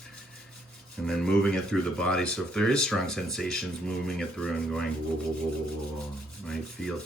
And then moving it through the body. So if there is strong sensations, moving it through and going, whoa, whoa, whoa, whoa, whoa, right? Feel.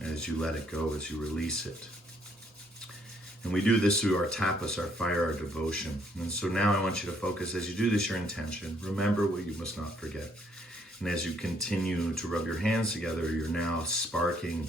As you let it go, as you release it. And we do this through our tapas, our fire, our devotion. And so now I want you to focus, as you do this, your intention. Remember what you must not forget. And as you continue to rub your hands together, you're now sparking,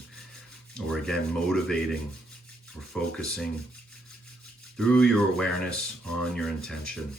or again, motivating, or focusing through your awareness on your intention,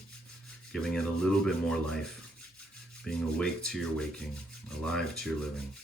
giving it a little bit more life, being awake to your waking, alive to your living.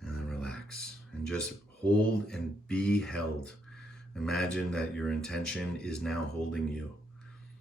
And then relax, and just hold and be held. Imagine that your intention is now holding you.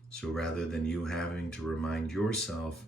So rather than you having to remind yourself,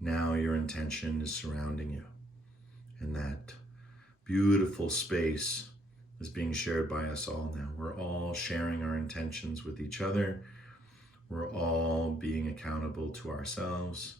now your intention is surrounding you. And that beautiful space is being shared by us all now. We're all sharing our intentions with each other. We're all being accountable to ourselves.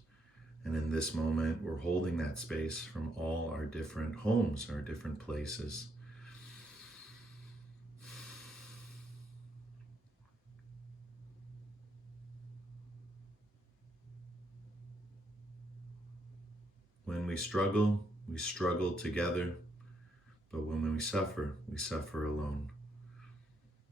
And in this moment, we're holding that space from all our different homes, our different places. When we struggle together. But when we suffer alone.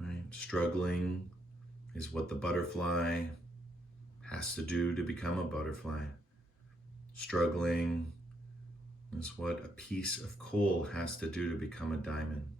Right? Struggling is what the butterfly has to do to become a butterfly. Struggling is what a piece of coal has to do to become a diamond.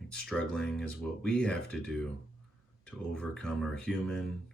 Right? Struggling is what we have to do to overcome our human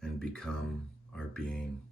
and become our being,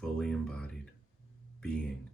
fully embodied being.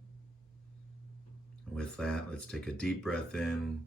And with that, let's take a deep breath in,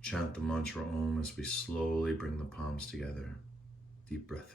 chant the mantra Om as we slowly bring the palms together. Deep breath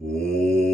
in. Om.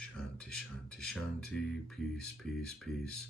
Shanti, shanti, shanti, peace, peace, peace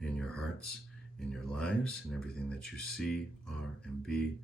in your hearts, in your lives, in everything that you see, are, and be.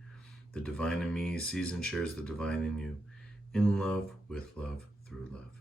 The divine in me sees and shares the divine in you, in love, with love, through love.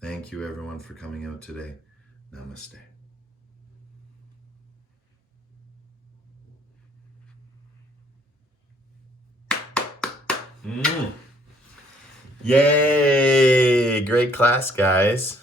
Thank thank you everyone for coming out today. Namaste. Yay! Great class, guys.